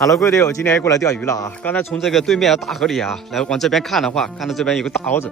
Hello， 各位队友，今天也过来钓鱼了啊！刚才从这个对面的大河里啊，来往这边看的话，看到这边有个大鳌子，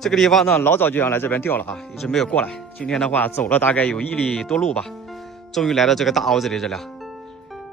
这个地方呢老早就想来这边钓了啊，一直没有过来。今天的话走了大概有1里多路吧，终于来到这个大鳌子里这里了，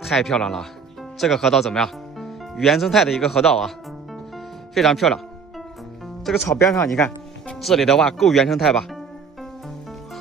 太漂亮了！这个河道怎么样？原生态的一个河道啊，非常漂亮。这个草边上你看，这里的话够原生态吧？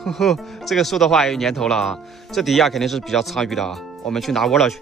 呵呵，这个树的话也有年头了啊，这底下肯定是比较藏鱼的啊，我们去拿窝了去。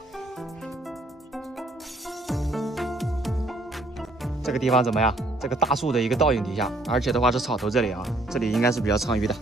这个地方怎么样？这个大树的一个倒影底下，而且的话是草头这里啊，这里应该是比较藏鱼的。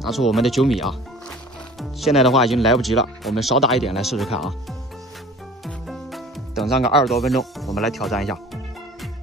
拿出我们的9米啊，现在的话已经来不及了，我们稍大一点来试试看啊。等上个20多分钟，我们来挑战一下。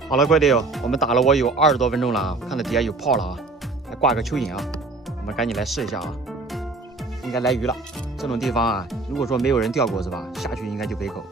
好了，各位队友，我们打了我有20多分钟了啊，看到底下有泡了啊，来挂个蚯蚓啊，我们赶紧来试一下啊，应该来鱼了。这种地方啊，如果说没有人钓过是吧，下去应该就给口，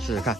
试试看。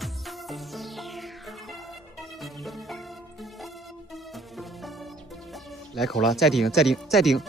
来口了，再顶，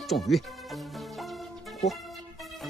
中鱼！嚯，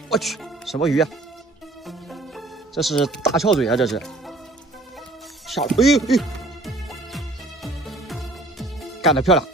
我去，什么鱼啊？这是大翘嘴啊，这是。下了，哎，干得漂亮！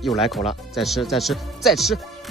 又来口了，再吃，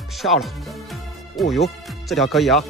漂亮！哦呦，这条可以啊！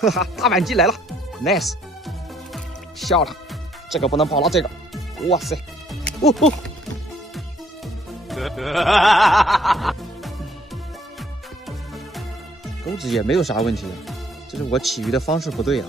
哈哈，大板鸡来了 ，nice， 漂亮！这个不能跑了，这个，哇塞，哦。钩子也没有啥问题，这是我起鱼的方式不对啊。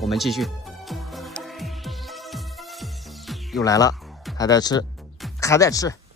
我们继续，又来了，还在吃，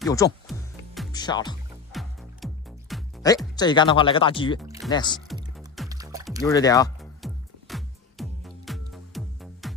又中，漂亮！哎，这一竿的话来个大鲫鱼 ，nice， 悠着点啊，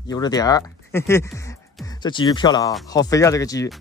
悠着点儿，嘿嘿，这鲫鱼漂亮啊，好肥啊，这个鲫鱼。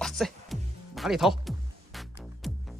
哇塞，哪里逃？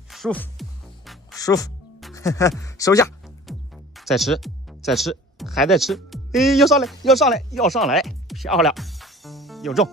舒服，收下，再吃，还在吃，哎，要上来，漂亮，又中，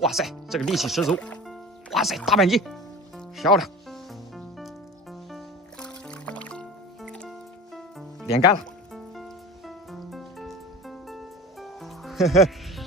哇塞，这个力气十足，哇塞，大板鸡，漂亮，连干了，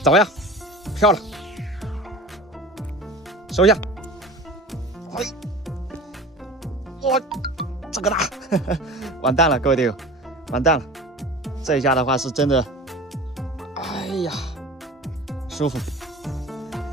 怎么样？漂亮。收下，哎，哇，这个大，完蛋了，各位队友，完蛋了，这一下的话是真的，哎呀，舒服，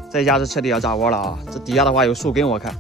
这一下是彻底要炸窝了啊！这底下的话有树根，我看，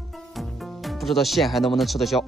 不知道线还能不能吃得消。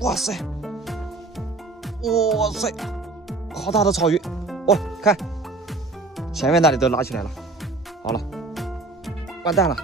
哇塞，好大的草鱼，哇，看，前面那里都拉起来了，好了。完蛋了，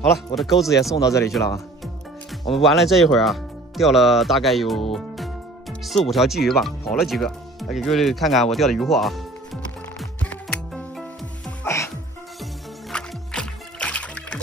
好了，我的钩子也送到这里去了啊。我们玩了这一会儿啊，钓了大概有4、5条鲫鱼吧，跑了几个，来给各位看看我钓的鱼货啊。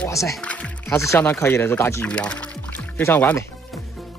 哇塞，还是相当可以的这大鲫鱼啊，非常完美。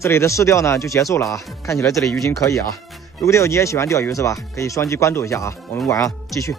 这里的试钓呢就结束了啊，看起来这里鱼情可以啊。如果队友你也喜欢钓鱼是吧，可以双击关注一下啊，我们晚上继续。